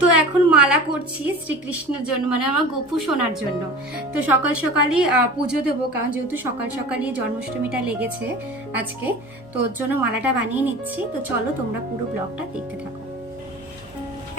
তো এখন মালা করছি শ্রীকৃষ্ণের জন্য, মানে আমার গোপু সোনার জন্য। তো সকাল সকালই পুজো দেবো, কারণ যেহেতু সকাল সকালই জন্মাষ্টমীটা লেগেছে আজকে, তো ওর জন্য মালাটা বানিয়ে নিচ্ছি। তো চলো তোমরা পুরো ব্লগটা দেখতে থাকো।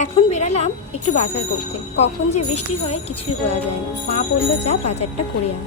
এখন বেরালাম একটু বাজার করতে, কখন যে বৃষ্টি হয় কিছুই বলা যায় না। মা বললো যা বাজারটা করে আন।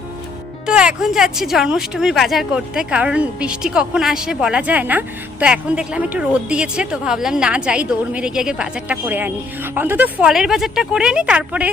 তো এখন যাচ্ছি জন্মাষ্টমীর বাজার করতে, কারণ বৃষ্টি কখন আসে বলা যায় না। তো এখন দেখলাম একটু রোদ দিয়েছে, তো ভাবলাম না যাই, দৌড় মেরে গিয়ে আগে বাজারটা করে আনি, অন্তত ফলের বাজারটা করে আনি। তারপরে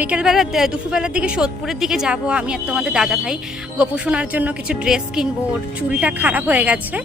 বিকেলবেলা দুপুরবেলার দিকে সোদপুরের দিকে যাব আমি আর তোমাদের দাদা ভাই। গোপু সোনার জন্য কিছু ড্রেস কিনবো, ওর চুলটা খারাপ হয়ে গেছে,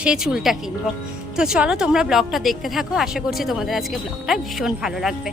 সেই চুলটা কিনবো। তো চলো তোমরা ব্লগটা দেখতে থাকো, আশা করছি তোমাদের আজকে ব্লগটা ভীষণ ভালো লাগবে।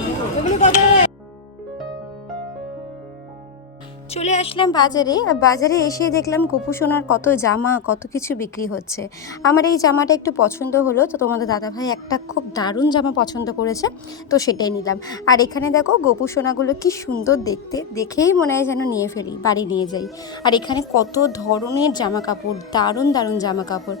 চলে আসলাম বাজারে। বাজারে এসে দেখলাম গোপু সোনার কত জামা, কত কিছু বিক্রি হচ্ছে। আমার এই জামাটা একটু পছন্দ হলো, তো তোমাদের দাদাভাই একটা খুব দারুণ জামা পছন্দ করেছে, তো সেটাই নিলাম। আর এখানে দেখো গোপু সোনাগুলো কি সুন্দর দেখতে, দেখেই মনে হয় যেন নিয়ে ফেলি, বাড়ি নিয়ে যাই। আর এখানে কত ধরনের জামা কাপড়, দারুণ দারুণ জামা কাপড়।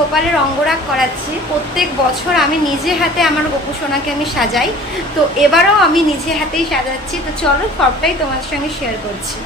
গোপালের অঙ্গরাগ করাচ্ছি, প্রত্যেক বছর আমি নিজে হাতে আমার গোপু সোনাকে আমি সাজাই, তো এবারও আমি নিজে হাতেই সাজাচ্ছি। তো চলো সবটাই তোমাদের সঙ্গে শেয়ার করছি,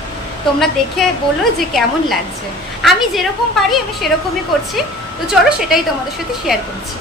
তোমরা দেখে বলো যে কেমন লাগছে। আমি যেরকম পারি আমি সেরকমই করছি, তো চলো সেটাই তোমাদের সাথে শেয়ার করছি।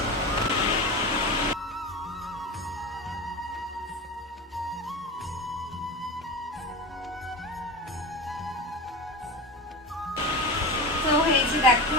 তো এই যে দেখো,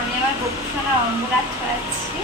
আমি আমার গোপু সোনার অঙ্গরাগ করাচ্ছি,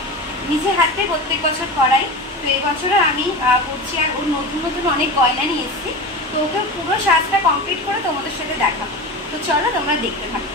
নিজে হাতে প্রত্যেক বছর করাই। তো এই বছরও আমি করছি, আর ওর নতুন নতুন অনেক গয়না নিয়ে এসেছি, তো ওকে পুরো সাজটা কমপ্লিট করে তোমাদের সাথে দেখাবো। তো চলো তোমরা দেখতে থাকো।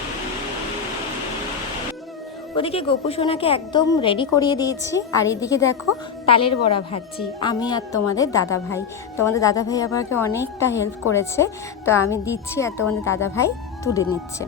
ওদিকে গোপু সোনাকে একদম রেডি করিয়ে দিয়েছি, আর এদিকে দেখো তালের বড়া ভাজছি আমি আর তোমাদের দাদা ভাই। তোমাদের দাদা ভাই আমাকে অনেকটা হেল্প করেছে, তো আমি দিচ্ছি আর তোমাদের দাদা ভাই তুলে নিচ্ছে।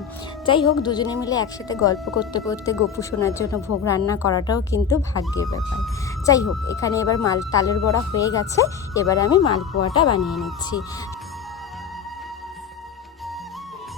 যাই হোক, দুজনে মিলে একসাথে গল্প করতে করতে গোপু সোনার জন্য ভোগ রান্না করাটাও কিন্তু ভাগ্যের ব্যাপার। যাই হোক, এখানে এবার তালের বড়া হয়ে গেছে, এবার আমি মালপোয়াটা বানিয়ে নিচ্ছি।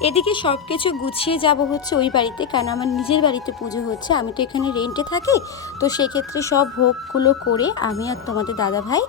এদিকে সব কিছু গুছিয়ে যাব হচ্ছে ওই বাড়িতে, কারণ আমার নিজের বাড়িতে পুজো হচ্ছে, আমি তো এখানে রেন্টে থাকি। তো সেক্ষেত্রে সব ভোগগুলো করে আমি আর তোমাদের দাদা ভাই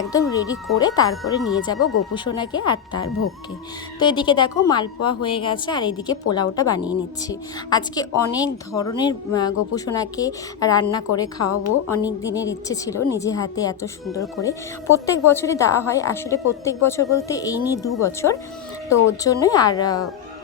একদম রেডি করে তারপরে নিয়ে যাব গোপু সোনাকে আর তার ভোগকে। তো এদিকে দেখো মালপোয়া হয়ে গেছে, আর এদিকে পোলাওটা বানিয়ে নিচ্ছি। আজকে অনেক ধরনের গোপু সোনাকে রান্না করে খাওয়াবো, অনেক দিনের ইচ্ছে ছিল নিজে হাতে এত সুন্দর করে। প্রত্যেক বছরই দেওয়া হয়, আসলে প্রত্যেক বছর বলতে এই নিয়ে 2 বছর, তো ওর জন্যই। আর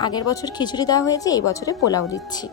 আগের বছর খিচুড়ি দেওয়া হয়েছে, এই বছরে পোলাও দিচ্ছি।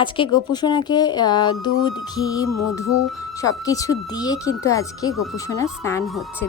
আজকে গোপু সোনাকে দুধ, ঘি, মধু সব কিছু দিয়ে কিন্তু আজকে গোপু সোনার স্নান হচ্ছে।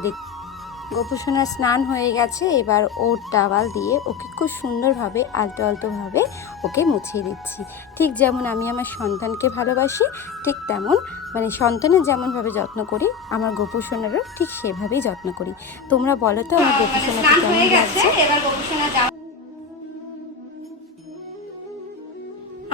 গোপু সোনার স্নান হয়ে গেছে, এবার ওর টাওয়াল দিয়ে ওকে খুব সুন্দরভাবে আলতো আলতোভাবে ওকে মুছিয়ে দিচ্ছি। ঠিক যেমন আমি আমার সন্তানকে ভালোবাসি, ঠিক তেমন মানে সন্তানের যেমনভাবে যত্ন করি আমার গোপু সোনারও ঠিক সেভাবেই যত্ন করি। তোমরা বলো তো আমার গোপু সোনাকে কেমন লাগছে? এবার গোপু সোনা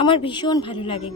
আমার ভীষণ ভালো লাগে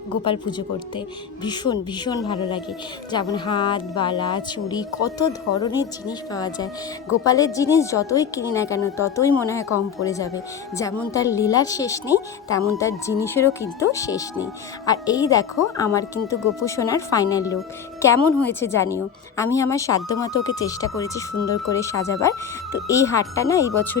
গোপাল পুজো করতে, ভীষণ ভীষণ ভালো লাগে। যেমন হাত বালা, চুড়ি, কত ধরনের জিনিস পাওয়া যায়। গোপালের জিনিস যতই কিনি না কেন ততই মনে হয় কম পড়ে যাবে। যেমন তার লীলার শেষ নেই, তেমন তার জিনিসেরও কিন্তু শেষ নেই। আর এই দেখো আমার কিন্তু গোপু সোনার ফাইনাল লুক কেমন হয়েছে জানিও। আমি আমার সাধ্যমতো ওকে চেষ্টা করেছি সুন্দর করে সাজাবার। তো এই হারটা না এই বছর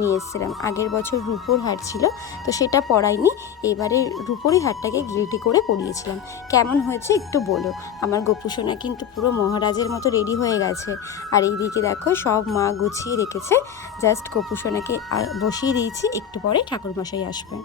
নিয়ে এসেছিলাম, আগের বছর রূপোর হার ছিল, তো সেটা পরাইনি, এবারে রূপোরই হারটাকে গিল্টি করে পরিয়েছিলাম। কেমন হয়েছে একটু বলো। আমার গোপু সোনা কিন্তু পুরো মহারাজের মতো রেডি হয়ে গেছে। আর এইদিকে দেখো সব মা গুছিয়ে রেখেছে, জাস্ট গোপু সোনাকে বসিয়ে দিয়েছি, একটু পরে ঠাকুরমশাই আসবেন।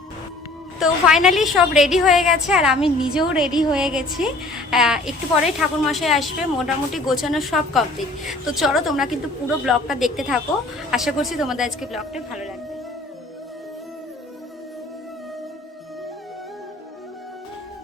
তো ফাইনালি সব রেডি হয়ে গেছে, আর আমি নিজেও রেডি হয়ে গেছি। একটু পরেই ঠাকুরমশাই আসবে, মোটামুটি গোছানো সব কমপ্লিট। তো চলো তোমরা কিন্তু পুরো ব্লগটা দেখতে থাকো, আশা করছি তোমাদের আজকে ব্লগটা ভালো লাগবে।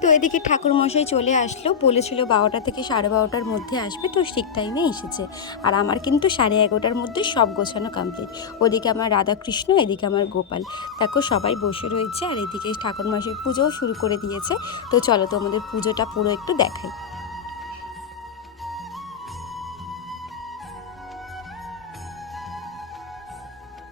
তো এদিকে ঠাকুরমশাই চলে আসলো, বলেছিল 12টা থেকে 12:30টার মধ্যে আসবে, তো ঠিক টাইমে এসেছে। আর আমার কিন্তু 11:30টার মধ্যে সব গোছানো কমপ্লিট। ওদিকে আমার রাধাকৃষ্ণ, এদিকে আমার গোপাল, দেখো সবাই বসে রয়েছে। আর এদিকে ঠাকুরমশাই পুজোও শুরু করে দিয়েছে। তো চলো তোমাদের পুজোটা পুরো একটু দেখাই।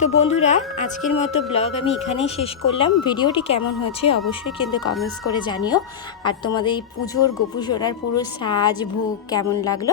তো বন্ধুরা, আজকের মতো ব্লগ আমি এখানেই শেষ করলাম। ভিডিওটি কেমন হয়েছে অবশ্যই কিন্তু কমেন্টস করে জানিও। আর তোমাদের এই পুজোর গোপুসোনার পুরো সাজ ভোগ কেমন লাগলো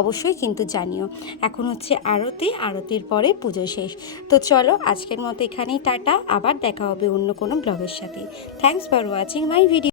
অবশ্যই কিন্তু জানিও। এখন হচ্ছে আরতি, আরতির পরে পুজো শেষ। তো চলো আজকের মতো এখানেই টাটা, আবার দেখা হবে অন্য কোনো ব্লগের সাথে। Thanks for watching my video.